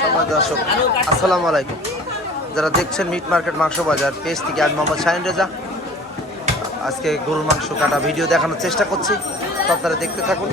সম্মানিত দর্শক, আসসালামু আলাইকুম। যারা দেখছেন মিট মার্কেট মাংস বাজার পেজ থেকে, আমি মোহাম্মদ শাহিন রেজা। আজকে গরুর মাংস কাটা ভিডিও দেখানোর চেষ্টা করছি, তো আপনারা দেখতে থাকুন।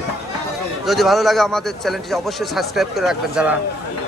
যদি ভালো লাগে আমাদের চ্যানেলটি অবশ্যই সাবস্ক্রাইব করে রাখবেন। যারা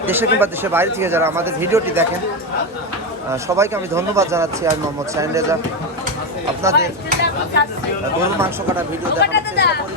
দেশে কিংবা দেশের বাইরে থেকে যারা আমাদের ভিডিওটি দেখেন, সবাইকে আমি ধন্যবাদ জানাচ্ছি। আমি মোহাম্মদ শাহিন রেজা আপনাদের গরুর মাংস কাটা ভিডিও দেখানোর চেষ্টা করি।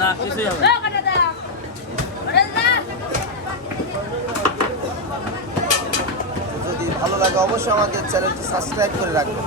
যদি ভালো লাগে অবশ্যই আমাদের চ্যানেলটি সাবস্ক্রাইব করে রাখবেন।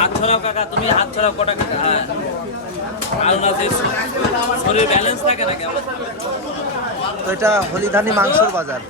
হাত ছড়াও কাকা, তুমি হাত ছড়াও কটা আর ওনাদের শরীর ব্যালেন্স থাকে না কেমন। তো এটা হলিধানি মাংসর বাজার।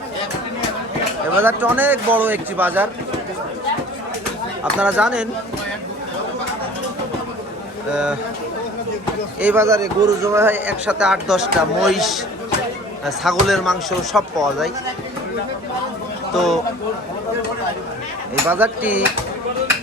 এই বাজারটা অনেক বড় একটি বাজার। আপনারা জানেন এই বাজারে গরু জমা হয় একসাথে 8-10টা, মহিষ, ছাগলের মাংস সব পাওয়া যায়। তো এই বাজারটি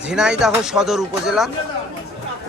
ঝিনাইদহ সদর উপজেলা,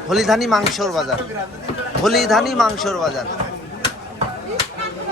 হলিধানি মাংসর বাজার, হলিধানি মাংসর বাজার।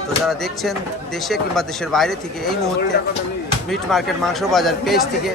তো যারা দেখছেন দেশে কিংবা দেশের বাইরে থেকে, এই মুহূর্তে মিট মার্কেট মাংস বাজার পেজ থেকে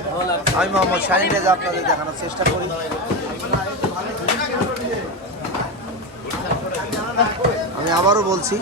আমি মোহাম্মদ শাহিন রেজা আপনাদের দেখানোর চেষ্টা করি। আমি আবারও বলছি,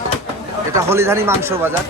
এটা হলিধানি মাংস বাজার,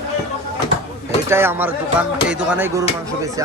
এটাই আমার দোকান। এই দোকানেই গরুর মাংস বেশি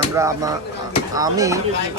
আমি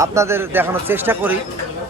আপনাদের দেখানোর চেষ্টা করি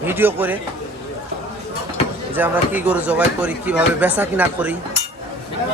ভিডিও করে, যে আমরা কি গরু জবাই করি, কিভাবে বেচা কিনা করি।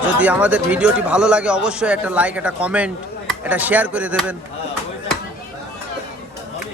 যদি আমাদের ভিডিওটি ভালো লাগে অবশ্যই একটা লাইক, একটা কমেন্ট, এটা শেয়ার করে দেবেন।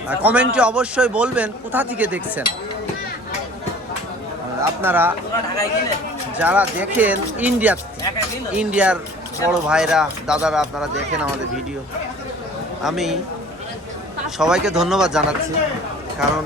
আর কমেন্টে অবশ্যই বলবেন কোথা থেকে দেখছেন। আপনারা যারা দেখেন ইন্ডিয়ার বড় ভাইরা, দাদারা, আপনারা দেখেন আমাদের ভিডিও, আমি সবাইকে ধন্যবাদ জানাচ্ছি। কারণ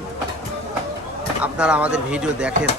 আপনারা আমাদের ভিডিও দেখেন,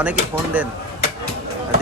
অনেকে ফোন দেন,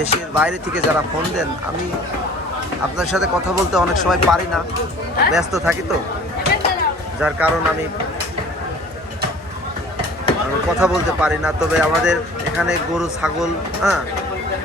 দেশের বাইরে থেকে যারা ফোন দেন, আমি আপনার সাথে কথা বলতে অনেক সময় পারি না, ব্যস্ত থাকি। তো যার কারণ আমি কথা বলতে পারি না। তবে আমাদের এখানে গরু, ছাগল,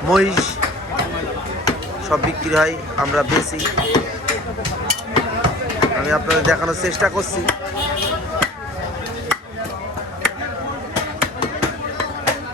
মহিষ সব বিক্রি হয়, আমরা বেশি। আমি আপনাদের দেখানোর চেষ্টা করছি।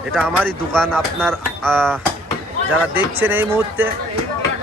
এটা আমারই দোকান। আপনার যারা দেখছেন এই মুহূর্তে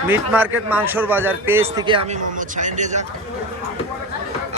মিট মার্কেট মাংসর বাজার পেজ থেকে, আমি মোহাম্মদ শাহিন রেজা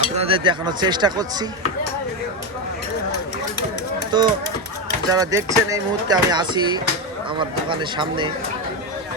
আপনাদের দেখানোর চেষ্টা করছি। তো যারা দেখছেন এই মুহূর্তে আমি আসি আমার দোকানের সামনে,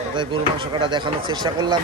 তাদের গরু মাংস কাটা দেখানোর চেষ্টা করলাম।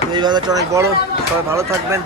তো এই বাজারটা অনেক বড়। সবাই ভালো থাকবেন,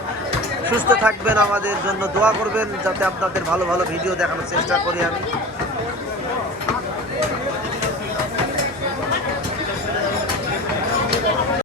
সুস্থ থাকবেন, আমাদের জন্য দোয়া করবেন যাতে আপনাদের ভালো ভালো ভিডিও দেখানোর চেষ্টা করি আমি।